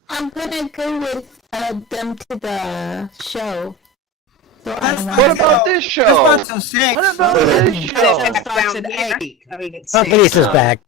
I'm gonna go with them to the show. So I That's don't know. What about this show? That's not so sick. What about this show? It starts at 8. I mean, it's Oh, 6. Lisa's back.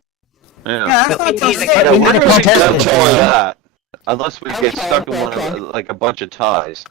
Yeah. Yeah, that's not so sick. Yeah, We we're need a going to be done contestant. before that. Unless we get Okay, stuck in one okay. of like a bunch of ties.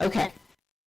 Okay.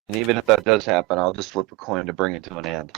And even if that does happen, I'll just flip a coin to bring it to an end.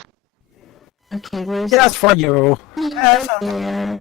Okay, where's Just for you. Yeah, there?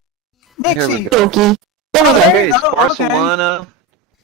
Here we Nixie. go. Dokie. There we go. Okay, it's Oh, okay. Porcelana.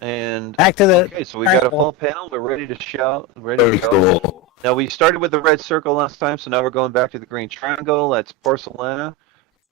And Back to the. okay, so we got a full panel. We're ready to shout. Ready to Very go. cool. Now we started with the red circle last time, so now we're going back to the green triangle. That's Porcelana.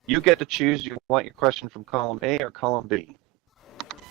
You get to choose. You want your question from column A or column B?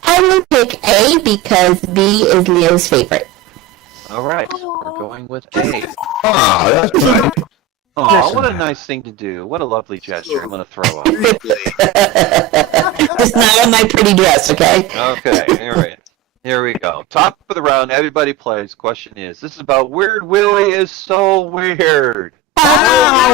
I will pick A because B is Leo's favorite. All right, we're going with A. Ah, that's right. Oh, what a nice thing to do. What a lovely gesture. I'm going to throw up. Just not on my pretty dress, okay? Okay, all right. Here we go. Top of the round, everybody plays. Question is, this is about Weird Willie is so weird.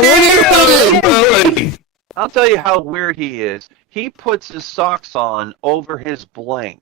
Really? I'll tell you how weird he is. He puts his socks on over his blank.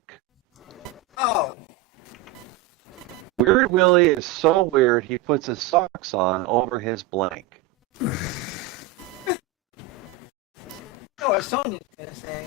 Oh. Weird Willie is so weird, he puts his socks on over his blank. know what Sonya's gonna say.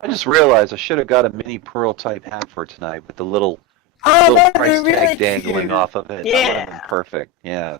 I just realized I should have got a mini pearl type hat for tonight with the little Oh, that'd be price really tag dangling cute. off of it. Yeah. That would have been perfect. Yeah.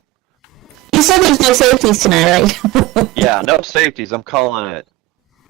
You said there's no safeties tonight, right? Yeah, no safeties. I'm calling it.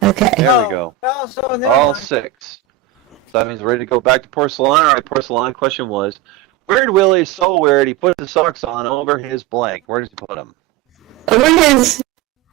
Okay. There we go. Oh, so never All mind. 6. So that means we're ready to go back to porcelain. All right, porcelain question was, Weird Willie is so weird, he put his socks on over his blank. Where does he put them? Over his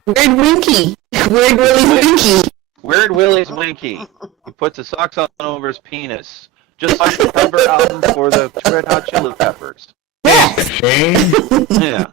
Weird Winky. Weird Willie's Winky. Weird Willie's winky. He puts his socks on over his penis. Just like the cover album for the Red Hot Chili Peppers. Yes. Shane? Yeah.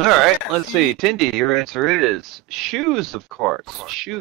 All right, let's see. Tindy, your answer is shoes, of course. Shoes.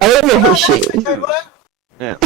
Over his shoes. Wait, what? Yeah.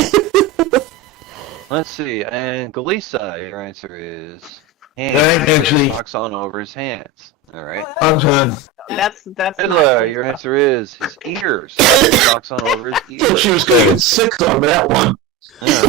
Let's see. And Galisa, your answer is hands. Right, actually. Socks on over his hands. All right. I'm done. That's Fiddler, your answer is his ears. Socks on over his Thought she ears. was going to get 6 on that one. Yeah,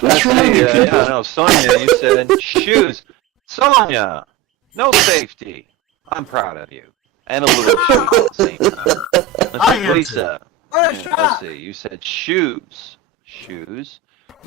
What's wrong with you yeah, people? no, Sonia, you said shoes. Sonia, no safety. I'm proud of you. And a little shame at the same time. Let's see, Lisa. What a Yeah, shot! let's see, you said shoes. Shoes.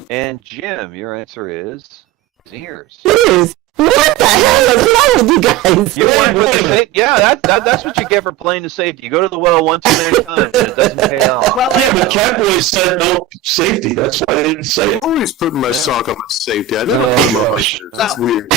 And Jim, your answer is his ears. Shoes. What the hell is wrong with you guys? You went with the safe. Yeah, that's what you get for playing the safety. You go to the well one too many times and it doesn't pay off. Yeah, but Catboy said no safety. That's why I didn't say it. I'm always putting my sock on my safety. I never put them on my shoes. That's weird.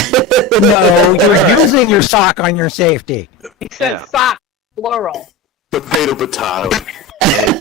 No, you're using your sock on your safety. He said Yeah. sock, plural. Potato, potato.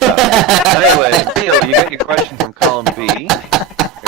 Anyway, Neil, you got your question from column B. Here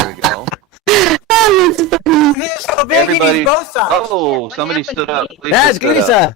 we go. Oh, that's funny. He's so big, he Everybody. needs both sides. Oh, somebody stood up. Lisa That's stood up.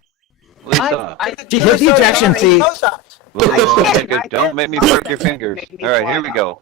Lisa. Lisa. She hit the ejection seat. Both sides. Don't make me break your fingers. All right, here we go.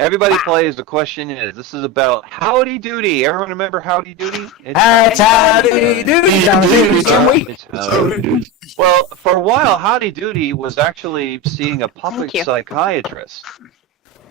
Everybody plays. The question is, this is about Howdy Doody. Everyone remember Howdy Doody? That's howdy doody. That was it. Some week. It's Howdy Doody. Well, for a while, Howdy Doody was actually seeing a public Thank you. psychiatrist.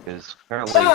Because apparently he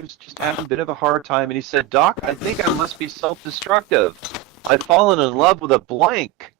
was just having a bit of a hard time. And he said, Doc, I think I must be self-destructive. I've fallen in love with a blank.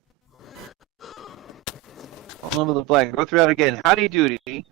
Fallen in love with a blank. Go through that again. Howdy Doody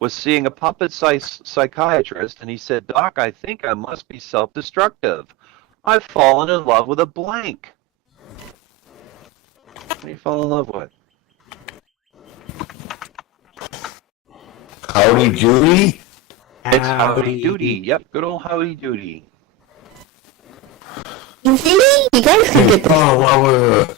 was seeing a puppet psychiatrist, and he said, Doc, I think I must be self-destructive. I've fallen in love with a blank. What do you fall in love with? Howdy Judy? It's Howdy Doody. Yep, good old Howdy Doody. You see? You guys can get this. Oh, well,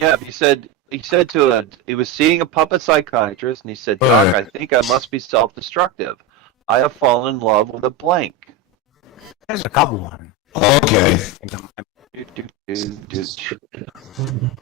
Yep, he was seeing a puppet psychiatrist, and he said, Doc, I think I must be self-destructive. I have fallen in love with a blank. There's a couple one. okay.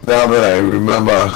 Now that I remember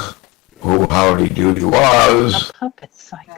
who Howdy Doody was, Puppet psycho.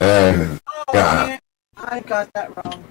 and Oh, yeah, man, I got that wrong.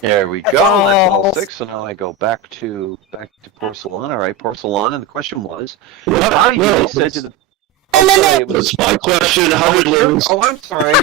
There we go. That's all 6. So now I go back to Porcelana. All right, Porcelana. The question was, Howdy Doody said to the. Oh, sorry, it was, That's my question. How did lose? oh, I'm sorry.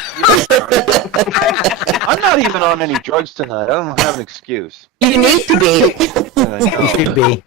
I'm not even on any drugs tonight. I don't have an excuse. You need to be. You should be.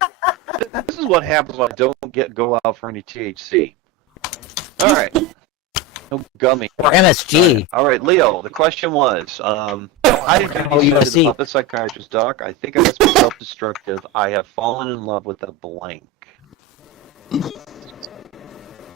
This is what happens when I don't go out for any THC. All right. No gummy. Or MSG. All right, Leo. The question was, I did Oh, you to the USC. puppet psychiatrist, Doc. I think I must be self-destructive. I have fallen in love with a blank.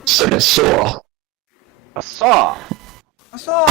Say a saw. A saw. I saw.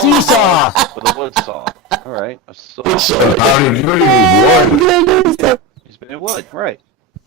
Seesaw. With a wood saw. All right, a saw. and Howdy Doody was one. He's been in wood. Right.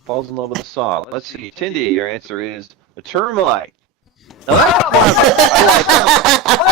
Falls in love with a saw. Let's see, Tindy. Your answer is a termite. Now that's clever. I like that.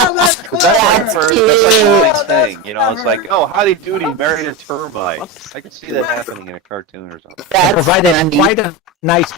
Oh, that's But that's like clever. that's like a Oh, nice that's thing, you know. It's like, oh, Howdy Doody married a termite. I can see that happening in a cartoon or something. Provided quite a nice.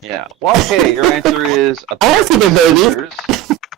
Yeah. Well, okay. Your answer is a I see the baby. scissors.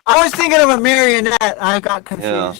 I was thinking of a marionette. I got confused. Yeah.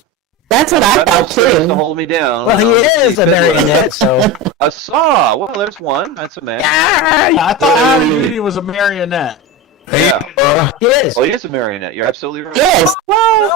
That's what I Got no thought scissors to too. hold me down. Well, he is a marionette, so. A saw. Well, there's one. That's a man. I thought Howdy Doody was a marionette. Hey, Yeah. He is. Oh, he is a marionette. You're absolutely right. Yes. I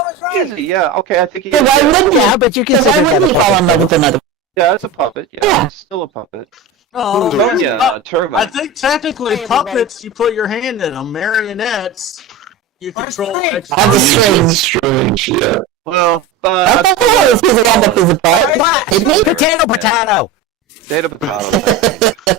was Is right. he? Yeah. Okay. I think he So is. why Yeah. wouldn't Yeah, you? but you can So why say wouldn't he fall in love with another? Yeah, it's a puppet. Yeah. Yeah. It's still a puppet. Oh, Sonia, a I termite. think technically puppets, you put your hand in them. Marionettes, you control. That's On the strings. Strange, yeah. Well, I thought that was his hand up his butt. Didn't he? Potato, potato. potato, potato.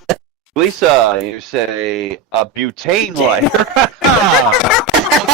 Lisa, you say a butane lighter.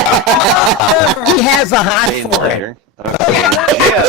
He has a hot Butane for it. lighter. Okay.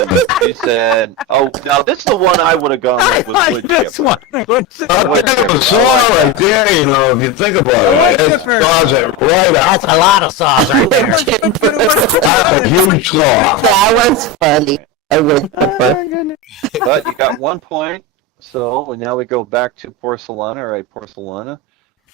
Jim, you said, oh, now this is the one I would have gone I with like wood this chip. one. I think a saw right there, you know, if you think about it, it saws it right out. That's a lot of sauce right there. That's a huge saw. That was funny. I would prefer. But you got 1 point. So now we go back to Porcelana. All right, Porcelana.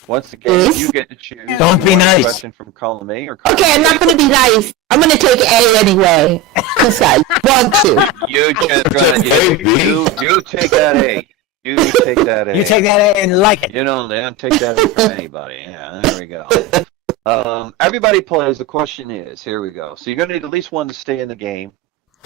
Once again, Yes. you get to choose. Don't be one nice. Question from column A or column Okay, I'm not gonna be nice. I'm gonna take A anyway. Cause I want to. You just gonna you take that A. You take that A. You take that and like it. You don't take that A from anybody. Yeah, there we go. Everybody plays. The question is, here we go. So you're gonna need at least one to stay in the game.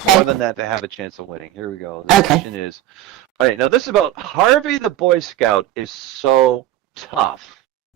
More than that to have a chance of winning. Here we go. The Okay. question is, all right, now this is about Harvey the Boy Scout is so tough.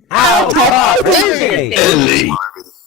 How tough is he?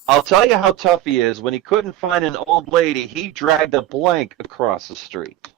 I'll tell you how tough he is. When he couldn't find an old lady, he dragged a blank across the street.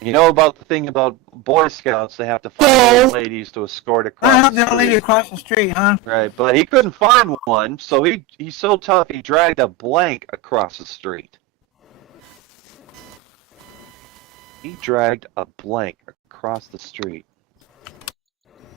You know about the thing about Boy Scouts, they have to find old ladies to escort I across have the the lady street. across the street, huh? Right, but he couldn't find one, so he's so tough he dragged a blank across the street. He dragged a blank across the street.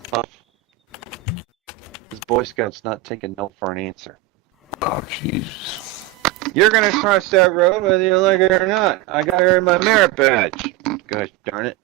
Tough. This Boy Scout's not taking no for an answer. Oh, Jesus. You're gonna cross that road whether you like it or not. I got her in my merit badge. Gosh darn it.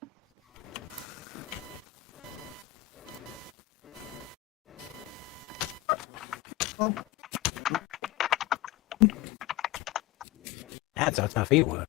That's how tough he was.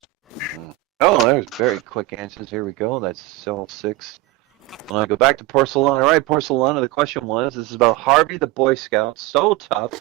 Oh, there's very quick answers. Here we go. That's cell 6. When I go back to Porcelana. All right, Porcelana, the question was, this is about Harvey the Boy Scout. So tough.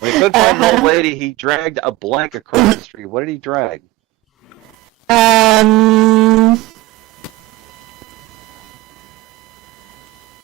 When he couldn't find an old lady, he dragged a blank across the street. What did he drag?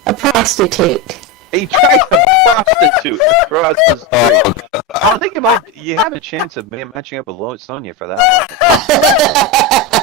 A prostitute. He dragged a prostitute across the street. I think you have a chance of matching up with Sonia for that one.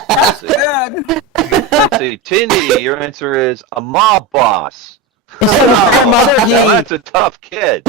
Let's see. Good. Let's see. Tindy, your answer is a mob boss. Mother, Now, that's a tough kid.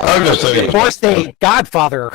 I'm just saying. forced a godfather.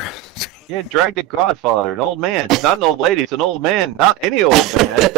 Yeah, dragged a godfather, an old man. It's not an old lady, it's an old man. Not any old man.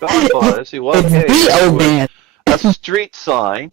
Godfather. Let's see, well, okay. The old man. A street sign.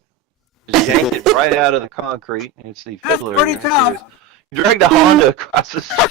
Just yanked it right out of the concrete. And it's the That's fiddler. pretty Your answer tough. is, dragged a Honda across the street.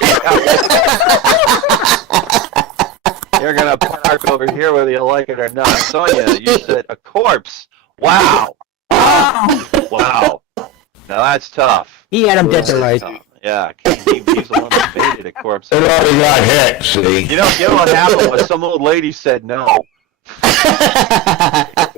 You're gonna park over here whether you like it or not. Sonia, you said a corpse. Wow. Wow. Now that's tough. He had him dead to rights. Yeah, he's the one that baited a corpse. It already got hit, see? You know what happened was some old lady said no.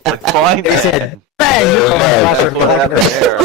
Like, fine, They said, That's what happened there.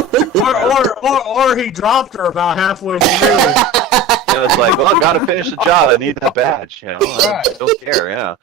Or he dropped her about halfway through. It was like, well, gotta finish the job. I need that badge. You know, I don't care. Yeah.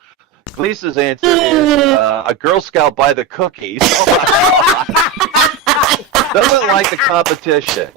Lisa's answer is a Girl Scout by the cookies. Doesn't like the competition.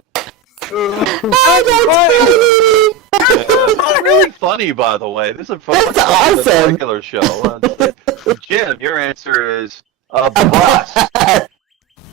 It's really funny, by the way. This is a fun awesome. regular show. Jim, your answer is a bus.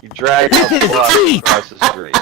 You drag a bus across the street.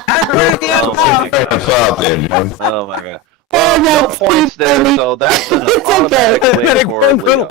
Oh my god. Well, no points there, so that's an automatic win for Leo.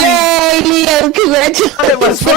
Yay, Leo! Congratulations! It was fun!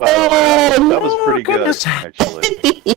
That was pretty good, actually.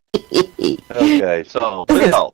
Okay, so, Leo.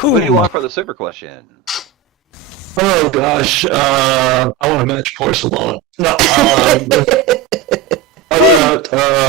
What do you want for the super question? Oh gosh, I want to match porcelain. No,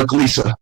Glisa.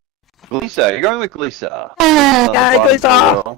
Glisa, you're going with Glisa. Glisa!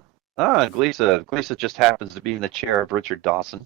Glisa just happens to be in the chair of Richard Dawson.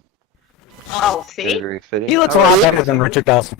Oh, see? Very fitting. He looks a lot better than Richard Dawson.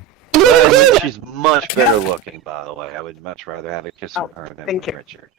She's much better looking, by the way. I would much rather have a kiss with her than with Richard.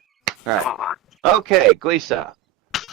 All right. Okay, Glisa.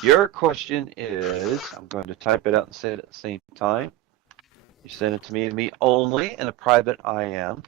Your question is, I'm going to type it out and say it at the same time. You send it to me and me only in a private IM.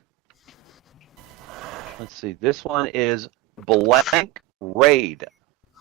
Let's see. This one is blank raid.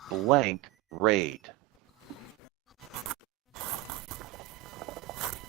Blank raid.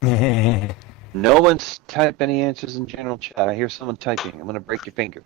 No one's type any answers in general chat. I hear someone typing. I'm going to break your fingers.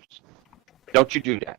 Don't you do that.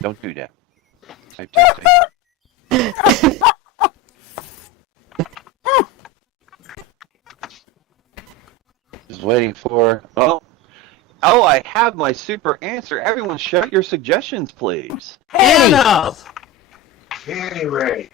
Don't do that. Type. Just waiting for... Oh, I have my super answer. Everyone shout your suggestions, please. Hand up! Penny raid.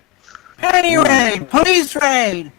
Penny raid! Police raid!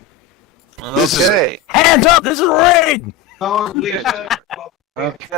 Okay. Hands up! This is raid! Okay.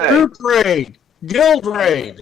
Group raid. Guild raid.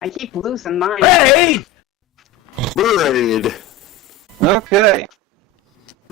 I keep losing mine. Raid! Raid. Okay.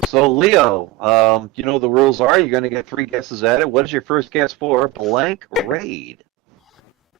So, Leo, you know the rules are. You're going to get 3 guesses at it. What is your first guess for blank raid?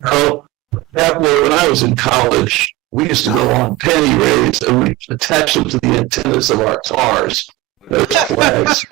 Oh, that way when I was in college, we used to go on penny raids and we attach them to the antennas of our cars. Those flags.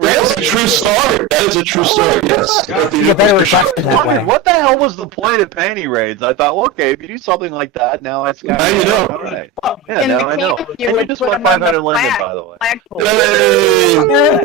That is a true story. That is a true story, yes. You better reflect that way. What the hell was the point of panty raids? I thought, well, okay, if you do something like that, now it's got. Now you know. All right. Yeah, In now the I know. camp, And you you would just put won them on 500 the lemon, flag. by the way. Flagpole.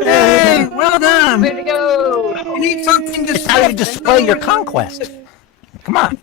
Hey, well done! Way to go! You need something to How do you say. display your conquest? Come on.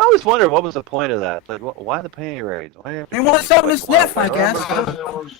I always wondered what was the point of that. Like, why the panty raids? Why have They want something to sniff, I guess. No,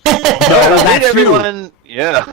That's I need you. everyone. Yeah,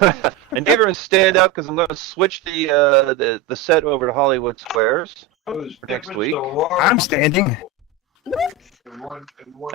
I need everyone stand up because I'm going to switch the set over to Hollywood Squares for next week. I'm standing.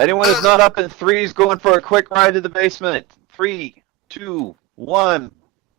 Anyone who's not up in threes going for a quick ride to the basement. 3, 2, 1,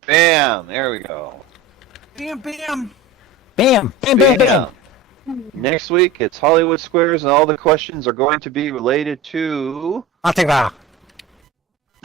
bam! There we go. Bam, bam! Bam! Bam, bam, bam! Next week it's Hollywood Squares, and all the questions are going to be related to Mardi Gras.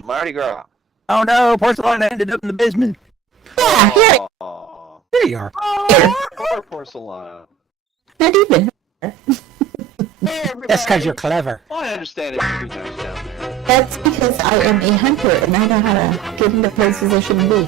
Mardi Gras. Oh no, porcelain ended up in the basement. Yeah, here, Aww. There you are. Poor porcelain. not even. That's because you're clever. Well, I understand it's pretty nice down there. That's because I am a hunter and I know how to get into places I shouldn't be.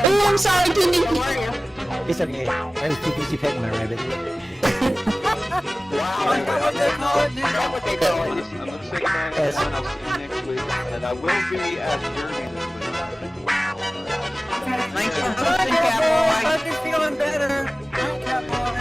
Oh, I'm sorry, Timmy. It's okay. I was too busy petting my rabbit. What they call it now? I'm going to say goodnight, Yes. and I'll see you next week, and I will be at Derby this week. Thanks for hosting, Catboy. Hope you're feeling better. Night, Catboy.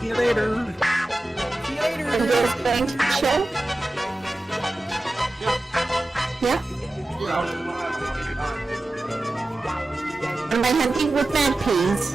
See you later. See you later. Are you guys going to the show? Yeah? Am I hunting with mad peas?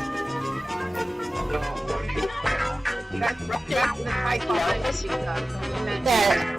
That's the typo I missed. That.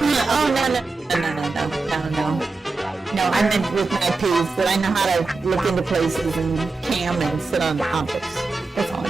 Oh no. No, I meant with my P's, but I know how to look into places and cam and sit on the objects. That's all.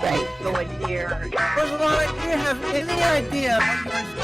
Right. Go in here. First of all, do you have any idea what you're